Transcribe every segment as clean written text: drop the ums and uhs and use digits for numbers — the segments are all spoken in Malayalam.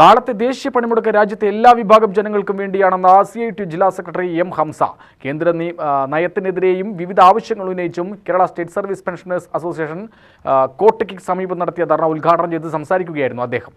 നാളത്തെ ദേശീയ പണിമുടക്ക് രാജ്യത്തെ എല്ലാ വിഭാഗം ജനങ്ങൾക്കും വേണ്ടിയാണെന്ന് CIT ജില്ലാ സെക്രട്ടറി M. ഹംസ. കേന്ദ്ര നയത്തിനെതിരെയും വിവിധ ആവശ്യങ്ങൾ ഉന്നയിച്ചും Kerala state service pensioners association കോട്ടയ്ക്ക് സമീപം നടത്തിയ ധർണ ഉദ്ഘാടനം ചെയ്ത് സംസാരിക്കുകയായിരുന്നു അദ്ദേഹം.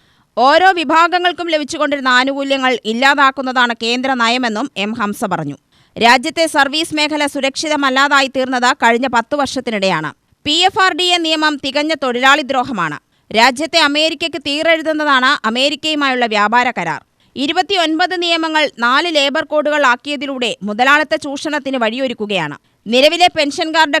ഓരോ വിഭാഗങ്ങൾക്കും ലഭിച്ചുകൊണ്ടിരുന്ന ആനുകൂല്യങ്ങൾ ഇല്ലാതാക്കുന്നതാണ് കേന്ദ്ര നയമെന്നും M. ഹംസ പറഞ്ഞു. രാജ്യത്തെ സർവീസ് മേഖല സുരക്ഷിതമല്ലാതായി തീർന്നത് കഴിഞ്ഞ 10 വർഷത്തിനിടെയാണ്. PFRDA നിയമം തികഞ്ഞ തൊഴിലാളി ദ്രോഹമാണ്. രാജ്യത്തെ അമേരിക്കയ്ക്ക് തീരെഴുതുന്നതാണ് അമേരിക്കയുമായുള്ള വ്യാപാര കരാർ. 29 നിയമങ്ങൾ 4 ലേബർ കോഡുകൾ ആക്കിയതിലൂടെ മുതലാളിത്ത ചൂഷണത്തിന് വഴിയൊരുക്കുകയാണ്. നിലവിലെ പെൻഷൻകാരുടെ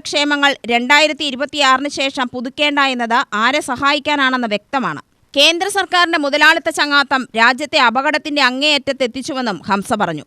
ക്ഷേമങ്ങൾ 2026 ശേഷം പുതുക്കേണ്ട എന്നത് ആരെ സഹായിക്കാനാണെന്ന് വ്യക്തമാണ്. കേന്ദ്ര സർക്കാരിന്റെ മുതലാളിത്ത ചങ്ങാത്തം രാജ്യത്തെ അപകടത്തിന്റെ അങ്ങേയറ്റത്തെത്തിച്ചുവെന്നും ഹംസ പറഞ്ഞു.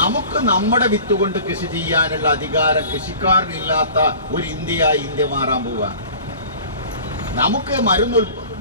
നമുക്ക് നമ്മുടെ വിത്ത് കൊണ്ട് കൃഷി ചെയ്യാനുള്ള അധികാരം കൃഷിക്കാരനില്ലാത്ത ഒരു ഇന്ത്യ മാറാൻ പോവുക.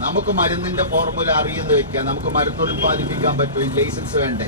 നമുക്ക് മരുന്നിന്റെ ഫോർമുല അറിയുന്ന വെക്കാം. നമുക്ക് മരുന്ന് ഉൽപ്പാദിപ്പിക്കാൻ പറ്റും. ലൈസൻസ് വേണ്ടേ?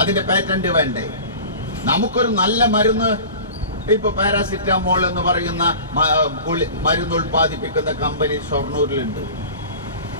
അതിന്റെ പാറ്റന്റ് വേണ്ടേ? നമുക്കൊരു നല്ല മരുന്ന്, ഇപ്പൊ പാരാസിറ്റമോൾ എന്ന് പറയുന്ന മരുന്ന് ഉൽപ്പാദിപ്പിക്കുന്ന കമ്പനി ഷൊർണൂരിലുണ്ട്.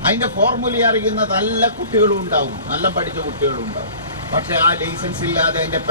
അതിന്റെ ഫോർമുല അറിയുന്ന നല്ല കുട്ടികളും ഉണ്ടാവും, നല്ല പഠിച്ച കുട്ടികളും ഉണ്ടാവും. പക്ഷെ ആ ലൈസൻസ് ഇല്ലാതെ, അതിന്റെ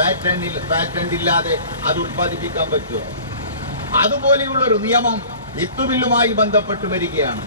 പാറ്റന്റ് ഇല്ലാതെ അത് ഉൽപ്പാദിപ്പിക്കാൻ പറ്റുമോ? അതുപോലെയുള്ളൊരു നിയമം വിത്ത് ബില്ലുമായി ബന്ധപ്പെട്ട് വരികയാണ്.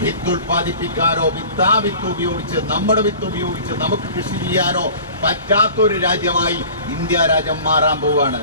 വിത്ത് ഉൽപ്പാദിപ്പിക്കാനോ വിത്ത് ഉപയോഗിച്ച് നമ്മുടെ വിത്ത് ഉപയോഗിച്ച് നമുക്ക് കൃഷി ചെയ്യാനോ പറ്റാത്തൊരു രാജ്യമായി ഇന്ത്യ രാജ്യം മാറാൻ പോവുകയാണ്.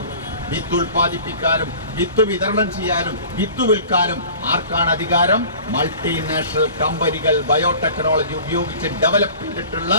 വിത്ത് ഉൽപ്പാദിപ്പിക്കാനും വിത്ത് വിതരണം ചെയ്യാനും വിത്ത് വിൽക്കാനും ആർക്കാണ് അധികാരം? മൾട്ടിനാഷണൽ കമ്പനികൾ, ബയോടെക്നോളജി ഉപയോഗിച്ച് ഡെവലപ്പ് ചെയ്തിട്ടുള്ള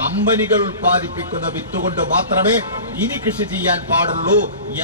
കമ്പനികൾ ഉൽപ്പാദിപ്പിക്കുന്ന വിത്ത് കൊണ്ട് മാത്രമേ ഇനി കൃഷി ചെയ്യാൻ പാടുള്ളൂ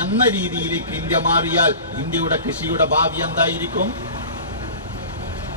എന്ന രീതിയിലേക്ക് ഇന്ത്യ മാറിയാൽ ഇന്ത്യയുടെ കൃഷിയുടെ ഭാവി എന്തായിരിക്കും?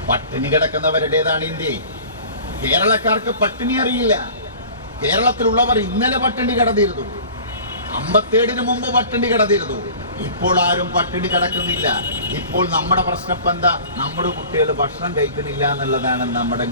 പട്ടിണി കിടക്കുന്നവരുടേതാണ് ഇന്ത്യ. കേരളക്കാർക്ക് പട്ടിണി അറിയില്ല. കേരളത്തിലുള്ളവർ ഇന്നലെ പട്ടിണി കിടന്നിരുന്നു, 57 മുമ്പ് പട്ടിണി കിടന്നിരുന്നു. ഇപ്പോൾ ആരും പട്ടിണി കിടക്കുന്നില്ല. ഇപ്പോൾ നമ്മുടെ പ്രശ്നം എന്താ? നമ്മുടെ കുട്ടികൾ ഭക്ഷണം കഴിക്കണില്ല എന്നുള്ളതാണ്. നമ്മുടെ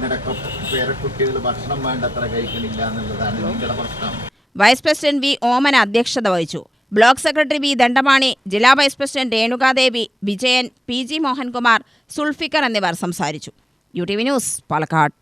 പേരക്കുട്ടികൾ ഭക്ഷണം വേണ്ടത്ര കഴിക്കണില്ല എന്നുള്ളതാണ് നിങ്ങളുടെ പ്രശ്നം. Vice president V. ഓമന അധ്യക്ഷത വഹിച്ചു. Block secretary V. ദണ്ഡപാണി, ജില്ലാ vice president Renukadevi, Vijayan, PG Mohankumar, Sulfikar എന്നിവർ സംസാരിച്ചു. UTV news, Palakkad.